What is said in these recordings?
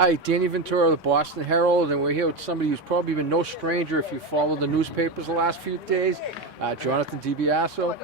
Hi, Danny Ventura of the Boston Herald, and we're here with somebody who's probably been no stranger if you follow the newspapers the last few days, Johnathan DiBiaso.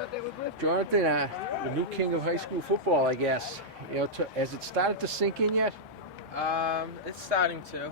Johnathan, the new king of high school football, I guess. Has it started to sink in yet? It's starting to. It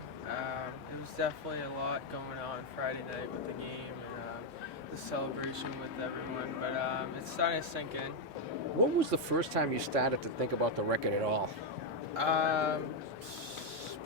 was definitely a lot going on Friday night with the game and the celebration with everyone, but it's starting to sink in. What was the first time you started to think about the record at all?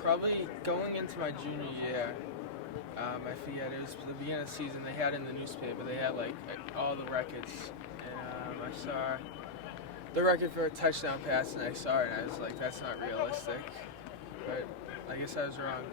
Probably going into my junior year. I forget, it was the beginning of the season. They had in the newspaper, they had like all the records, and I saw the record for a touchdown pass, and I saw it, and I was like, that's not realistic. But I guess I was wrong.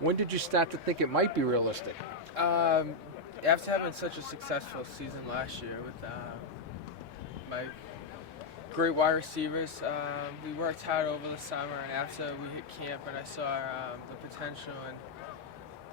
When did you start to think it might be realistic? After having such a successful season last year with my great wide receivers, we worked hard over the summer, and after we hit camp and I saw the potential and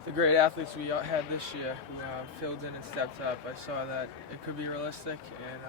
the great athletes we had this year who filled in and stepped up, I saw that it could be realistic, and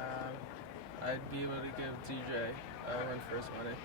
I'd be able to give DJ a run for his money.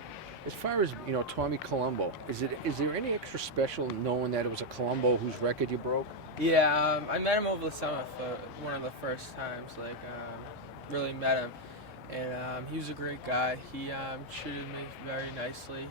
As far as Tommy Colombo, is there any extra special knowing that it was a Colombo whose record you broke? Yeah, I met him over the summer for one of the first times. Really met him, and he was a great guy. He treated me very nicely.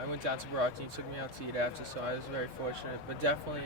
I went down to Brockton. He took me out to eat after, so I was very fortunate. But definitely,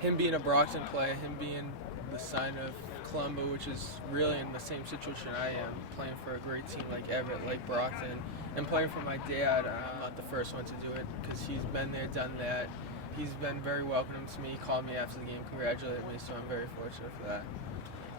him being a Brockton player, him being the son of Colombo, which is really in the same situation I am, playing for a great team like Everett, like Brockton, and playing for my dad. I'm not the first one to do it because he's been there, done that. He's been very welcoming to me. He called me after the game, congratulated me, so I'm very fortunate for that.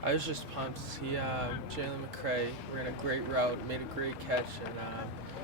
I was just pumped. Jaylen McRae ran a great route, made a great catch, and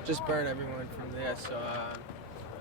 just burned everyone from there. So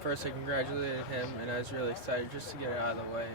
first I congratulated him, and I was really excited just to get it out of the way.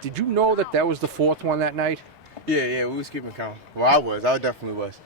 Did you know that was the fourth one that night? Yeah, we was keeping count. Well, I definitely was.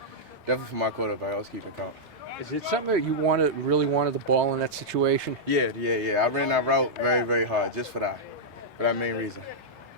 Definitely for my quarterback, I was keeping count. Is it something that you really wanted the ball in that situation? Yeah. I ran that route very, very hard just for that main reason.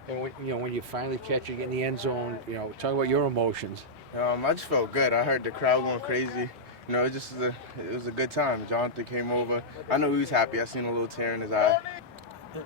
And when you finally catch it in the end zone, talk about your emotions. I just felt good. I heard the crowd going crazy. It was a good time. Johnathan came over. I know he was happy. I seen a little tear in his eye.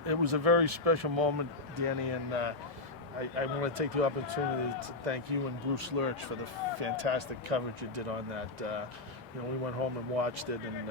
It was a very special moment, Danny, and I want to take the opportunity to thank you and Bruce Lurch for the fantastic coverage you did on that. We went home and watched it, and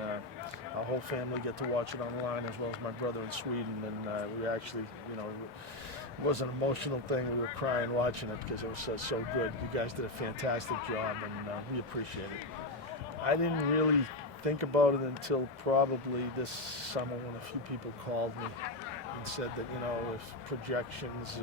our whole family get to watch it online, as well as my brother in Sweden, and we actually, it was an emotional thing. We were crying watching it because it was so good. You guys did a fantastic job, and we appreciate it. I didn't really think about it until probably this summer when a few people called me and said that, if projections,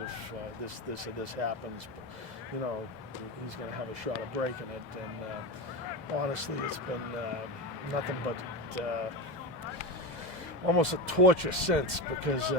if this happens, he's going to have a shot of breaking it. And honestly, it's been nothing but almost a torture since, because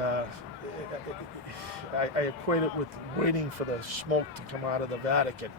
I equate it with waiting for the smoke to come out of the Vatican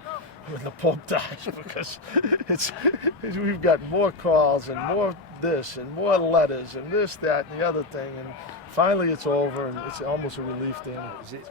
when the Pope dies, because we've got more calls and more this and more letters and this, that, and the other thing, and finally it's over, and it's almost a relief thing.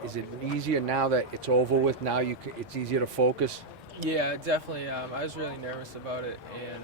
Is it easier now that it's over with? Now it's easier to focus? Yeah, definitely. I was really nervous about it, and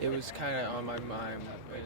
it was kind of on my mind.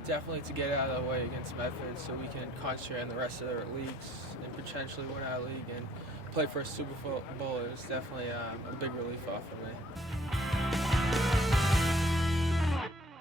Definitely to get it out of the way against Medford, so we can concentrate on the rest of our leagues and potentially win our league and play for a Super Bowl. It was definitely a big relief off of me.